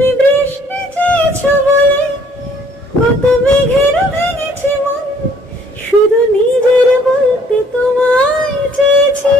তুমি বৃষ্টি চেয়েছো বলে কত মেঘের ভেঙেছে মন, শুধু নিজের বলতে তোমায় চেয়েছি।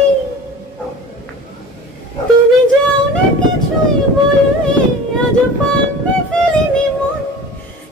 তুমি যাও না কিছুই বললে, আজ পান্নে ফেলিনি মন,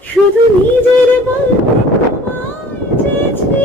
শুধু নিজের বলতে তোমায় চেয়েছি।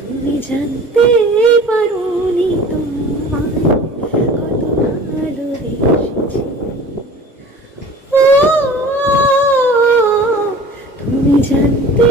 তুমি জানতে পারোনি তোমায় কত ভালোবেসেছি। ও তুমি জানতে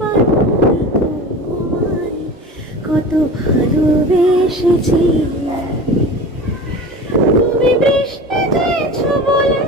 পারোনি তোমায় কত ভালোবেসেছি। তুমি বৃষ্টি চেয়েছো বলে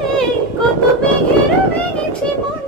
কত মেঘের ভেঙেছি মন,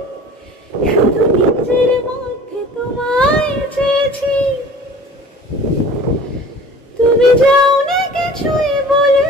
শুধু নিজের মধ্যে তোমায় চেয়েছি। তুমি যাও না কিছুই বলে,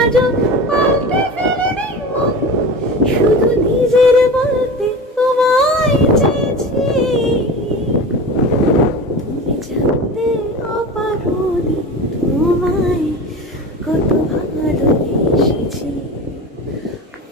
আজ পাল্টে ফেলেনি মন, শুধু নিজের বলতে তোমায় চেয়েছি। তুমি জানতে পারোনি তোমায় কত ভালোবেসেছি।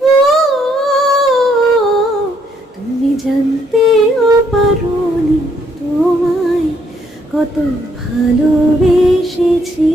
ও তুমি জানতে পারোনি তোমায় কত ভালোবেসেছি।